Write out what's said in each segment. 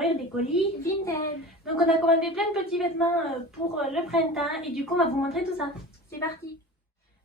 découvrir des colis vintage. Donc on a commandé plein de petits vêtements pour le printemps et du coup on va vous montrer tout ça. C'est parti.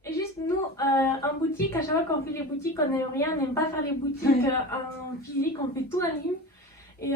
Et juste nous, en boutique, à chaque fois qu'on fait les boutiques, on n'aime rien, on n'aime pas faire les boutiques en physique, on fait tout en ligne. Et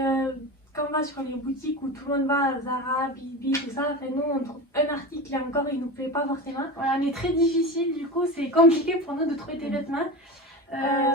quand on va sur les boutiques où tout le monde va, Zara, Bibi, tout ça, enfin, nous on trouve un article et encore il nous plaît pas forcément. Voilà, on est très difficile, du coup c'est compliqué pour nous de trouver des vêtements.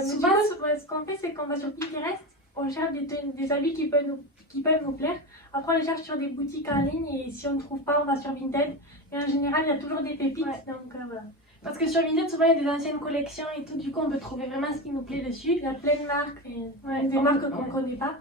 Souvent ce qu'on fait c'est qu'on va sur Pinterest, on cherche des habits qui peuvent nous plaire. Après on les cherche sur des boutiques en ligne et si on ne trouve pas on va sur Vinted. Et en général il y a toujours des pépites, donc voilà. Parce que sur Vinted souvent il y a des anciennes collections et tout, du coup on peut trouver vraiment ce qui nous plaît dessus. Il y a plein de marques, des marques qu'on ne connaît pas.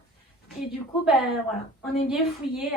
Et du coup, ben voilà, on est bien fouillé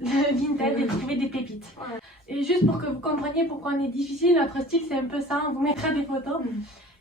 le Vinted et trouver des pépites. Voilà. Et juste pour que vous compreniez pourquoi on est difficile, notre style c'est un peu ça, on vous mettra des photos.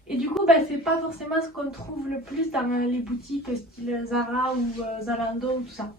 Et du coup, ben, c'est pas forcément ce qu'on trouve le plus dans les boutiques style Zara ou Zalando ou tout ça.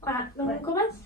Voilà, donc on commence.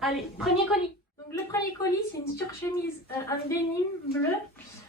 Allez, premier colis. Donc le premier colis c'est une surchemise en denim bleu.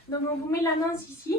Donc on vous met l'annonce ici.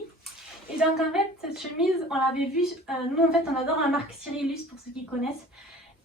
Et donc en fait cette chemise on l'avait vue, nous en fait on adore la marque Cyrillus pour ceux qui connaissent.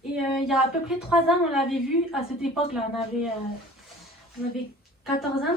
Et il y a à peu près 3 ans on l'avait vue à cette époque là, on avait 14 ans.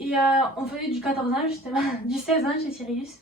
Et on faisait du 14 ans justement, du 16 ans chez Cyrillus.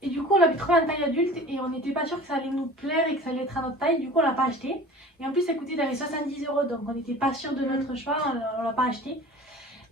Et du coup on l'avait trouvé en taille adulte et on n'était pas sûr que ça allait nous plaire et que ça allait être à notre taille, du coup on l'a pas acheté. Et en plus ça coûtait dans les 70 €, donc on n'était pas sûr de notre choix, on l'a pas acheté.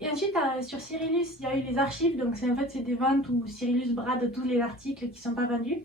Et ensuite sur Cyrillus il y a eu les archives, donc en fait c'est des ventes où Cyrillus brade tous les articles qui sont pas vendus.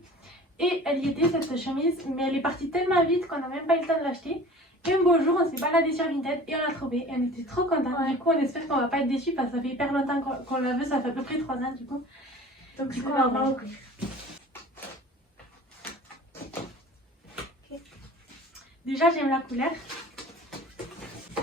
Et elle y était cette chemise, mais elle est partie tellement vite qu'on n'a même pas eu le temps de l'acheter. Et un beau jour on s'est baladé sur Vinted et on l'a trouvée et on était trop contents. Du coup on espère qu'on va pas être déçus parce que ça fait hyper longtemps qu'on la veut, ça fait à peu près 3 ans du coup. Donc du coup on va ouvrir. Okay. Déjà j'aime la couleur.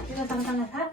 Déjà ça ressemble à ça.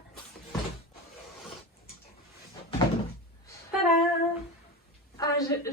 Tada!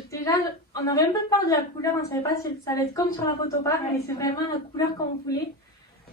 Déjà, on avait un peu peur de la couleur, on ne savait pas si ça allait être comme sur la photo pas, mais c'est vraiment la couleur qu'on voulait.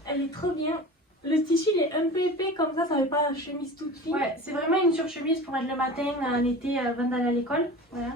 Elle est trop bien. Le tissu il est un peu épais comme ça fait pas chemise toute fine. Ouais, c'est vraiment une surchemise pour mettre le matin, en été, avant d'aller à l'école. Voilà.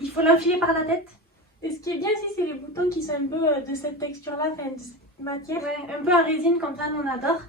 Il faut l'enfiler par la tête. Et ce qui est bien aussi, c'est les boutons qui sont un peu de cette texture-là, enfin de cette matière. Ouais, un peu en résine comme ça, nous on adore.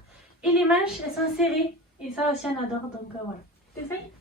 Et les manches, elles sont serrées. Et ça aussi on adore, donc voilà. T'essayes?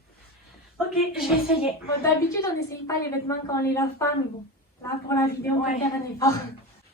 Ok, je vais essayer. Bon, d'habitude, on n'essaye pas les vêtements quand on les lave pas, mais bon, là pour la vidéo, on va faire un effort.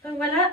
Donc voilà,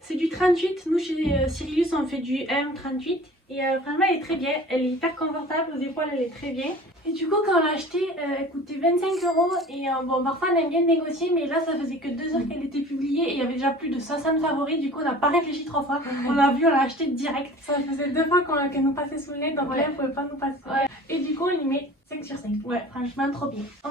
c'est du 38. Nous, chez Cyrillus, on fait du M38. Et franchement, elle est très bien. Elle est hyper confortable. Aux épaules, elle est très bien. Et du coup, quand on l'a achetée, elle coûtait 25 €. Et bon, parfois, on aime bien négocier, mais là, ça faisait que 2 heures qu'elle était publiée. Et il y avait déjà plus de 60 favoris. Du coup, on n'a pas réfléchi 3 fois. On l'a vu, on l'a acheté direct. Ça faisait 2 fois qu'elle nous passait sous le nez. Donc là, elle ne pouvait pas nous passer. Ouais. Et du coup, on lui met 5 sur 5. Ouais, franchement, trop bien. On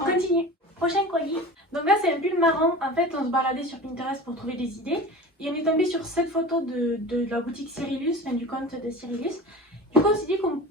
continue. Prochain colis. Donc là, c'est un pull marron. En fait, on se baladait sur Pinterest pour trouver des idées. Et on est tombé sur cette photo de la boutique Cyrillus, enfin du compte de Cyrillus. Du coup, on s'est dit qu'on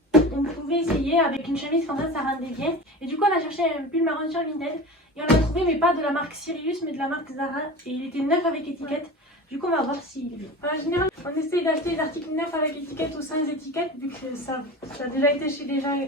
pouvait essayer avec une chemise comme ça rendait bien. Et du coup, on a cherché un pull marron sur Vinted. Et on l'a trouvé, mais pas de la marque Cyrillus, mais de la marque Zara. Et il était neuf avec étiquette. Ouais. Du coup, on va voir s'il est bien. En général, on essaye d'acheter des articles neufs avec étiquette ou sans étiquette, vu que ça a déjà été chez des gens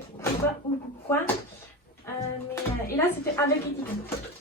ou quoi. Et là, c'était avec étiquette.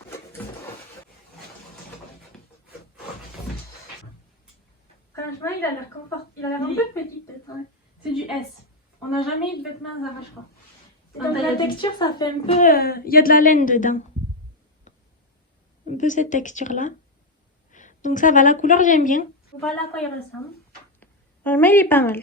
Franchement, il a l'air confort. Il a l'air un peu petit, peut-être. Ouais. C'est du S. On n'a jamais eu de vêtements Zara, je crois. Et donc, la texture, ça fait un peu. Il y a de la laine dedans. Un peu cette texture-là. Donc, ça va. La couleur, j'aime bien. Voilà à quoi il ressemble. Franchement, il est pas mal.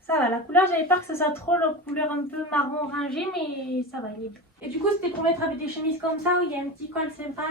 Ça va. La couleur, j'avais peur que ce soit trop la couleur un peu marron orangé, mais ça va, il est bien. Et du coup, c'était pour mettre avec des chemises comme ça où il y a un petit col sympa.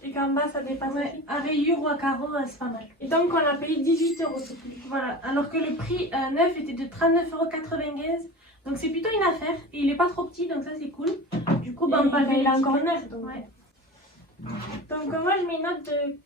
Et qu'en bas ça dépasse aussi. À rayures ou à carreaux, c'est pas mal. Et donc on l'a payé 18 € ce prix. Voilà, alors que le prix neuf était de 39,95 €. Donc c'est plutôt une affaire. Et il est pas trop petit, donc ça c'est cool. Du coup, bah, on peut il est encore neuf. Donc, ouais. Donc moi je mets une note de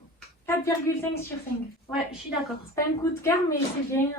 4,5 sur 5. Ouais, je suis d'accord. C'est pas un coup de cœur, mais c'est bien,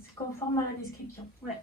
c'est conforme à la description. Ouais.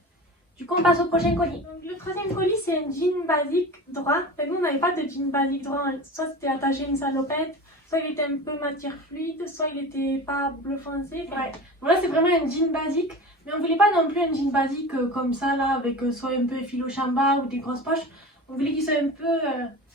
Du coup, on passe au prochain colis. Donc, le troisième colis, c'est un jean basique droit. Enfin, nous, on n'avait pas de jean basique droit. Soit c'était attaché à une salopette, soit il était un peu matière fluide, soit il était pas bleu foncé. Enfin, ouais. Voilà, c'est vraiment un jean basique. Mais on voulait pas non plus un jean basique comme ça, là, avec soit un peu filo chamba ou des grosses poches. On voulait qu'il soit un peu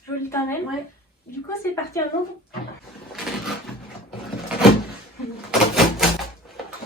joli quand même. Ouais. Du coup, c'est parti à nouveau.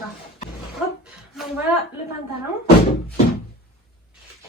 Ah. Donc voilà le pantalon.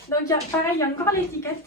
Donc pareil, il y a encore l'étiquette.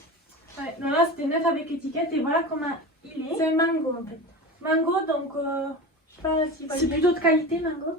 Ouais, donc là c'était neuf avec étiquette et voilà comment il est. C'est un mango en fait. Mango, donc je sais pas si c'est plutôt de qualité mango.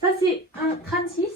Ça c'est un 36.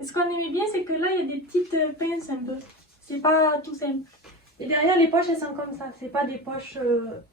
Et ce qu'on aimait bien, c'est que là il y a des petites pinces un peu. C'est pas tout simple. Et derrière les poches elles sont comme ça. C'est pas des poches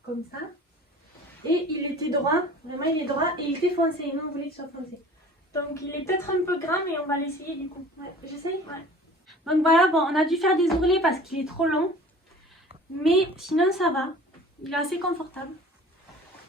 comme ça. Et il était droit, vraiment il est droit et il était foncé. Nous on voulait qu'il soit foncé. Donc il est peut-être un peu grand mais on va l'essayer du coup. Ouais, j'essaye. Ouais. Donc voilà, bon, on a dû faire des ourlets parce qu'il est trop long. Mais sinon ça va. Il est assez confortable.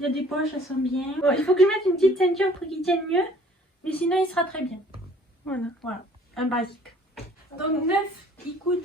Il y a des poches, elles sont bien. Bon, il faut que je mette une petite ceinture pour qu'il tienne mieux. Mais sinon il sera très bien. Voilà. Un basique. Donc neuf, il coûte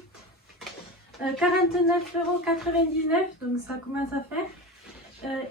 49,99 €. Donc ça commence à faire.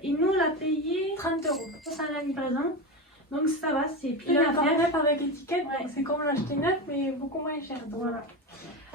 Et nous on l'a payé 30 € pour la livraison. Donc ça va, c'est plus à faire. Neuf avec étiquette, ouais. C'est comme l'acheter neuf mais beaucoup moins cher. Donc voilà.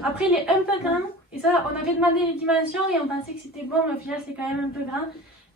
Après il est un peu grand. Et ça on avait demandé les dimensions et on pensait que c'était bon, mais au final c'est quand même un peu grand.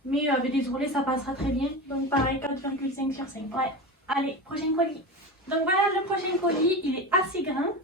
Mais avec des ourlets ça passera très bien. Donc pareil, 4,5 sur 5. Ouais. Allez, prochain colis. Donc voilà le prochain colis, il est assez grand.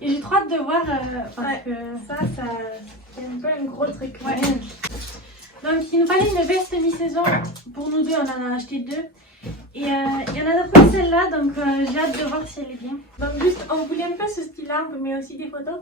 Et j'ai trop hâte de voir parce que ça c'est un peu un gros truc. Ouais. Donc il nous fallait une veste mi-saison. Pour nous deux, on en a acheté deux. Et il y en a d'autres celle-là, donc j'ai hâte de voir si elle est bien. Donc juste, on voulait un peu ce style-là, on met aussi des photos.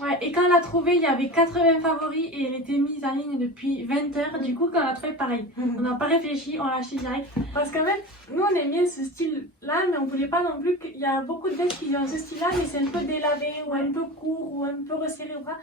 Ouais, et quand on l'a trouvée, il y avait 80 favoris et elle était mise en ligne depuis 20 heures. Du coup, quand on l'a trouvée, pareil. On n'a pas réfléchi, on l'a acheté direct. Parce qu'en fait, nous on aime bien ce style-là, mais on voulait pas non plus qu'il y a beaucoup de vestes qui ont ce style-là, mais c'est un peu délavé, ou un peu court, ou un peu resserré au bras.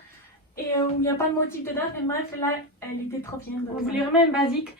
Et où il n'y a pas de motif dedans. Mais bref, là, elle était trop bien. Donc, on voulait vraiment un basique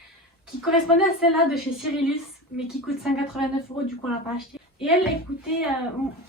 qui correspondait à celle-là de chez Cyrillus, mais qui coûte 189 €, du coup on l'a pas acheté. Et elle coûtait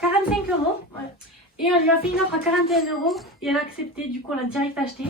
45 €. Ouais. Et on lui a fait une offre à 41 € et elle a accepté, du coup on l'a direct acheté.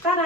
Tadam!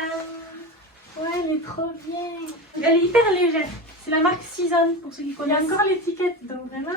Ouais, elle est trop bien. Elle est hyper légère. C'est la marque Season pour ceux qui connaissent. Il y a encore l'étiquette, donc vraiment.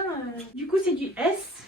Du coup c'est du S.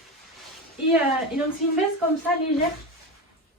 Et donc c'est une veste comme ça légère.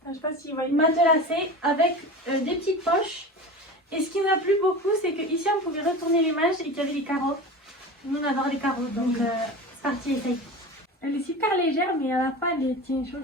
Je sais pas si vous voyez, matelassée avec des petites poches. Et ce qui m'a plu beaucoup, c'est qu'ici on pouvait retourner les manches et qu'il y avait des carreaux. Nous on adore les carreaux, donc c'est parti, essaye. Elle est super légère, mais à la fin elle tient chaud.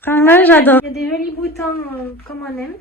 Franchement, j'adore. Il y a des jolis boutons comme on aime.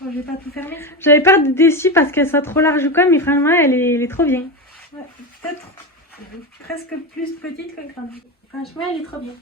Bon, je vais pas tout fermer. J'avais peur d'être déçue parce qu'elle soit trop large ou quoi, mais franchement, elle est trop bien. Ouais, peut-être presque plus petite que grande. Franchement, elle est trop bien.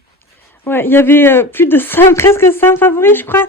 Ouais, il y avait plus de 100, presque 100 favoris, je crois.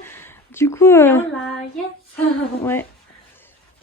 Du coup, Voilà, yes. ouais.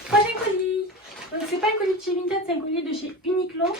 Prochain colis. Donc c'est pas un colis de chez Vinted, c'est un colis de chez Uniqlo.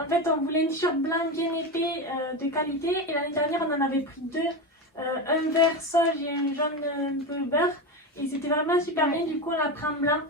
En fait, on voulait une t-shirt blanc bien épais de qualité. Et l'année dernière, on en avait pris deux. Un vert sauge et un jaune un peu beurre. Et c'était vraiment super bien. Du coup, on l'a pris en blanc.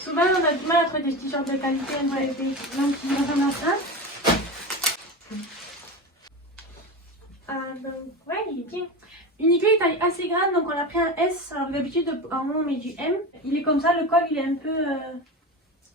Souvent, on a du mal à trouver des t-shirts de qualité un peu épais. Donc, il ressemble à ça. Donc, ouais, il est bien. Uniqlo est taille assez grande, donc on l'a pris un S. Alors d'habitude, en haut on met du M. Il est comme ça, le col il est un peu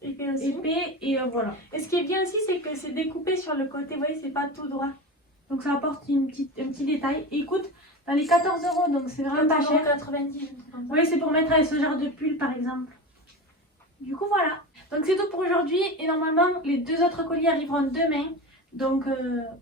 épais aussi. Épais, et voilà. Et ce qui est bien aussi, c'est que c'est découpé sur le côté, vous voyez, c'est pas tout droit. Donc ça apporte un petit détail. Et il coûte dans les 14 €, donc c'est vraiment pas cher. 90. Oui, c'est pour mettre ce genre de pull par exemple. Du coup, voilà. Donc c'est tout pour aujourd'hui. Et normalement, les deux autres colis arriveront demain. Donc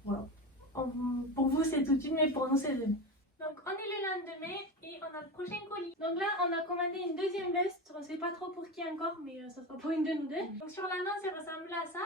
voilà. Pour vous, c'est tout de suite, mais pour nous, c'est demain. Donc on est le lendemain et on a le prochain colis. Donc là on a commandé une deuxième veste, on ne sait pas trop pour qui encore mais ça sera pour une de nous deux. Donc sur l'annonce elle ressemble à ça.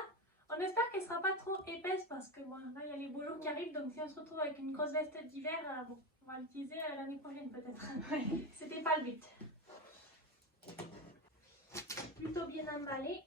On espère qu'elle sera pas trop épaisse parce que bon là il y a les beaux jours qui arrivent donc si on se retrouve avec une grosse veste d'hiver, bon on va l'utiliser l'année prochaine peut-être. C'était pas le but. Plutôt bien emballée.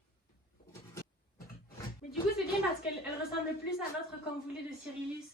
Mais du coup c'est bien parce qu'elle ressemble plus à l'autre qu'on voulait de Cyrillus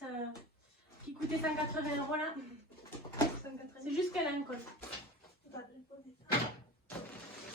qui coûtait 180 € là. C'est juste qu'elle a un col.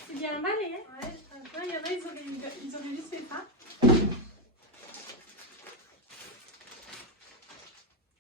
C'est bien emballé, hein? Ouais, franchement, il y en a, ils auraient juste fait ça.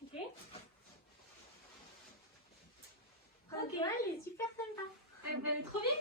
Ok. Ok, elle est super sympa. Elle est trop bien.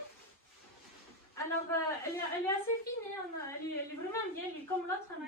Alors, elle est assez fine, hein? Elle est vraiment bien, elle est comme l'autre un peu.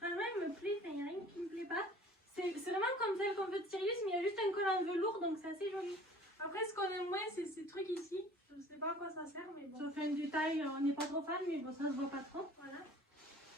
Vraiment, elle me plaît, il n'y a rien qui me plaît pas. C'est vraiment comme celle qu'on veut de Sirius, mais il y a juste un col en velours, donc c'est assez joli. Après, ce qu'on aime moins, c'est ces trucs ici. Je sais pas à quoi ça sert, mais bon. Ça fait un détail, on n'est pas trop fan, mais bon, ça se voit pas trop. Voilà.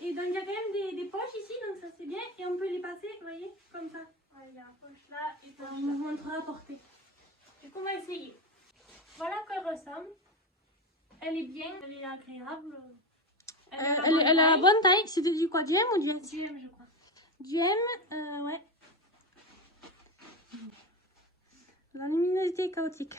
Et donc, il y a quand même des poches ici, donc ça c'est bien. Et on peut les passer, vous voyez, comme ça. Ouais, il y a la poche là et on vous montrera à portée. Et qu'on va essayer. Voilà à quoi elle ressemble. Elle est bien, elle est agréable. Elle a la bonne taille. C'était du quoi? Du M ou du S? Du M, je crois. Du M, ouais. La luminosité est chaotique.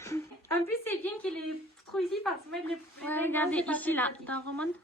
En plus, c'est bien qu'il est trop ici parce que mettre les. Ouais, regardez ici là. T'en remontes.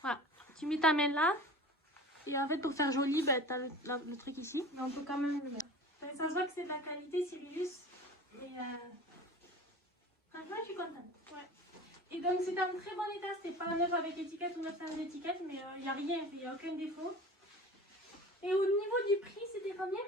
Voilà. Tu mets ta main là. Et en fait, pour faire joli, bah, t'as le truc ici. Mais on peut quand même le mettre. Mais ça se voit que c'est de la qualité Cyrillus. Mais franchement, je suis contente. Ouais. Et donc, c'est en très bon état. C'est pas neuf avec étiquette ou neuf sans étiquette, mais il n'y a rien, il n'y a aucun défaut. Et au niveau du prix, c'était combien?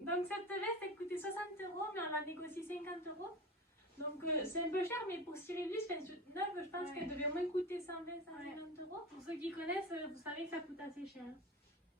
Donc, cette veste, elle coûtait 60 €, mais on l'a négocié 50 €. Donc, c'est un peu cher, mais pour Cyrillus, neuf, je pense qu'elle devait moins coûter 120-150 €. Pour ceux qui connaissent, vous savez que ça coûte assez cher.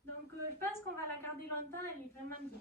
Donc, je pense qu'on va la garder longtemps, elle est vraiment bien.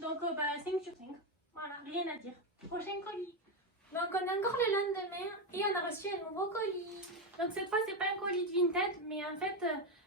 Donc, 5 sur 5. Voilà, rien à dire. Prochain colis. Donc, on est encore le lendemain et on a reçu un nouveau colis. Donc, cette fois, c'est pas un colis de Vinted, mais en fait,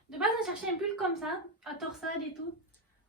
de base, on cherchait un pull comme ça, à torsade et tout.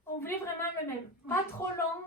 On voulait vraiment le même. Pas trop long,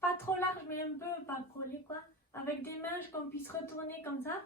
pas trop large, mais un peu pas collé, quoi. Avec des manches qu'on puisse retourner comme ça.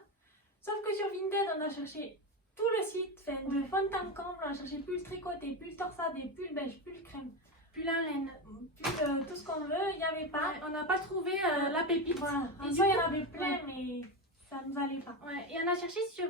Sauf que sur Vinted, on a cherché tout le site, de fond en comble, on a cherché pull tricoté, pull torsade, pull beige, pull crème, pull en laine, pull tout ce qu'on veut, il n'y avait pas. On n'a pas trouvé la pépite. Voilà. En soi, il y en avait plein, mais ça ne nous allait pas. Ouais. Et on a cherché sur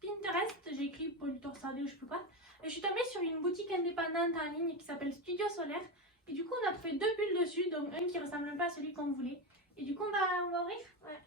Pinterest, j'ai écrit pull torsade ou je peux pas. Et je suis tombée sur une boutique indépendante en ligne qui s'appelle Studio Solaire. Et du coup, on a trouvé 2 pulls dessus, donc un qui ressemble un peu à celui qu'on voulait. Et du coup, on va ouvrir. Ouais.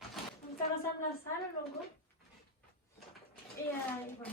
Donc ça ressemble à ça, le logo. Et voilà.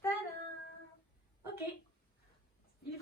Tada! Ok. Il est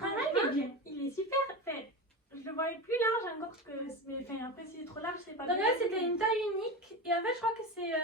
bien. Il est super. Fait, je le voyais plus large encore que. Mais enfin, après, s'il est trop large, c'est pas bien. Donc là, c'était une taille unique. Et en fait, je crois que c'est.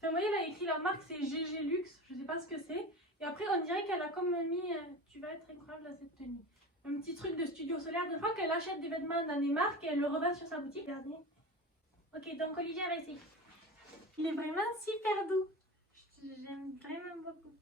Enfin, vous voyez, là, écrit la marque, c'est GG Luxe. Je sais pas ce que c'est. Et après, on dirait qu'elle a comme mis. Tu vas être incroyable à cette tenue. Un petit truc de Studio Solaire. Des fois qu'elle achète des vêtements dans des marques et elle le revend sur sa boutique. Regardez. Ok, donc Olivier va essayer. Il est vraiment super doux. J'aime vraiment beaucoup.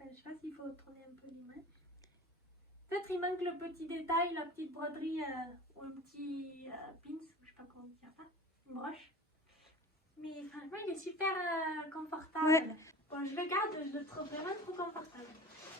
Je sais pas s'il faut tourner un peu les mains. Peut-être il manque le petit détail, la petite broderie ou un petit pins, je sais pas comment dire ça, une broche. Mais franchement, il est super confortable. Ouais. Bon, je le garde, je le trouve vraiment trop confortable.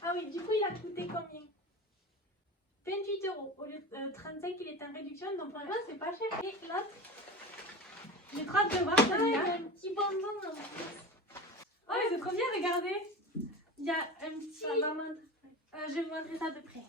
Ah oui, du coup, il a coûté combien? 28 €. Au lieu de 35, il est en réduction, donc franchement, c'est pas cher. Et l'autre, j'ai trop hâte de voir celui-là. Il y a un petit bonbon. Oh, mais c'est trop bien, regardez. Il y a un petit... je vais vous montrer ça de près.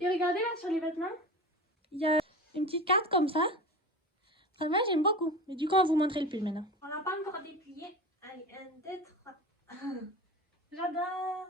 Et regardez là sur les vêtements, il y a une petite carte comme ça. Franchement, j'aime beaucoup. Mais du coup, on va vous montrer le pull maintenant. On l'a pas encore déplié. Allez, 1, 2, 3. J'adore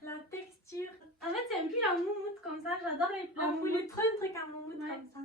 la texture. En fait, c'est un pull en moumoute comme ça. J'adore les moumoutes. Vous voulez trop un truc en moumoute comme ça.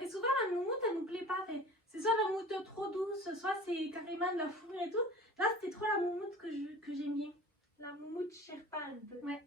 Et souvent, la moumoute, elle nous plaît pas. C'est soit la moumoute trop douce, soit c'est carrément de la fourrure et tout. Là, c'était trop la moumoute que j'aime bien. La moumoute Sherpa un peu. Ouais.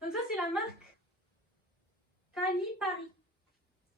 Donc ça, c'est la marque Cali Paris.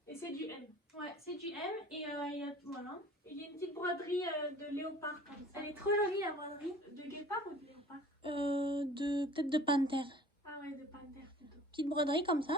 Et c'est du M. Ouais, c'est du M. Et il y a, voilà. Il y a une petite broderie de léopard comme ça. Elle est trop jolie, la broderie. De guépard ou de léopard? Peut-être de panthère. Ah ouais, de panthère plutôt. Petite broderie comme ça.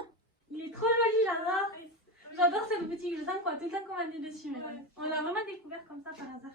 Il est trop joli, j'adore. J'adore cette boutique, je sens qu'on va tout le temps commander dessus. Ouais. On l'a vraiment découvert comme ça par hasard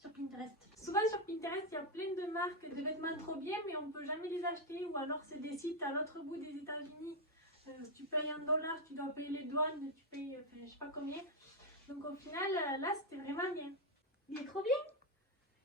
sur Pinterest. Souvent sur Pinterest, il y a plein de marques de vêtements trop bien, mais on peut jamais les acheter. Ou alors c'est des sites à l'autre bout des États-Unis. Tu payes en dollars, tu dois payer les douanes, tu payes, enfin, je sais pas combien. Donc au final, là, c'était vraiment bien. Il est trop bien.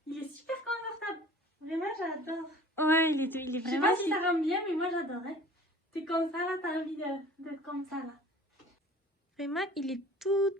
Il est super confortable. Vraiment, j'adore. Ouais, il est vraiment... Je sais pas si ça rend bien, mais moi, j'adore. Hein. T'es comme ça, là, t'as envie d'être comme ça, là. Vraiment, il est tout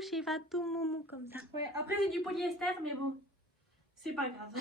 chez tout moumou comme ça. Ouais, après, c'est du polyester, mais bon, c'est pas grave.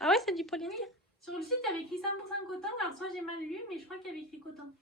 Ah ouais, c'est du polyester? Oui. Sur le site, il y avait écrit 100% coton. Alors, soit j'ai mal lu, mais je crois qu'il y avait écrit coton.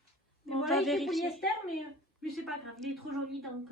Mais bon, voilà, il fait vérifier. polyester, mais c'est pas grave. Il est trop joli, donc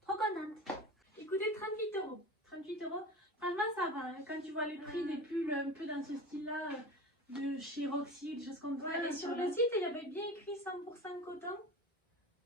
trop contente. Écoutez, 38 €. 38 €. Franchement, ça va. Hein. Quand tu vois les prix des pulls un peu dans ce style-là, de chez Roxy, des choses comme ça. Et sur le site, il y avait bien écrit 100% coton.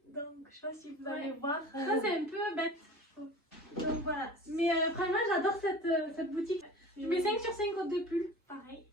Donc, je sais pas si vous allez voir. Ça, c'est un peu bête. Donc, voilà. Mais vraiment, j'adore cette boutique. Je mets 5 sur 5 de pulls. Pareil.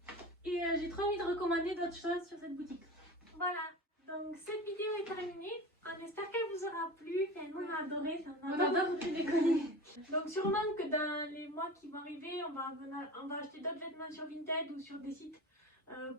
Et j'ai trop envie de recommander d'autres choses sur cette boutique. Voilà. Donc, cette vidéo est terminée. On espère qu'elle vous aura plu. Enfin, nous, on a adoré. On adore les déconner. Donc, sûrement que dans les mois qui vont arriver, on va acheter d'autres vêtements sur Vinted ou sur des sites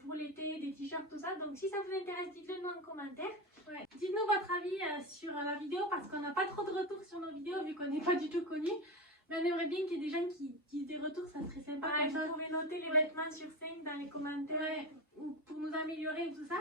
pour l'été, des t-shirts, tout ça. Donc, si ça vous intéresse, dites-le nous en commentaire. Ouais. Dites-nous votre avis sur la vidéo parce qu'on n'a pas trop de retours sur nos vidéos vu qu'on n'est pas du tout connus. Mais on aimerait bien qu'il y ait des gens qui disent des retours, ça serait sympa. Vous pouvez noter les vêtements sur 5 dans les commentaires. Ou pour nous améliorer et tout ça.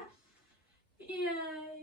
Et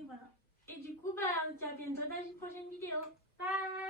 voilà. Et du coup, on se dit à bientôt dans une prochaine vidéo. Bye!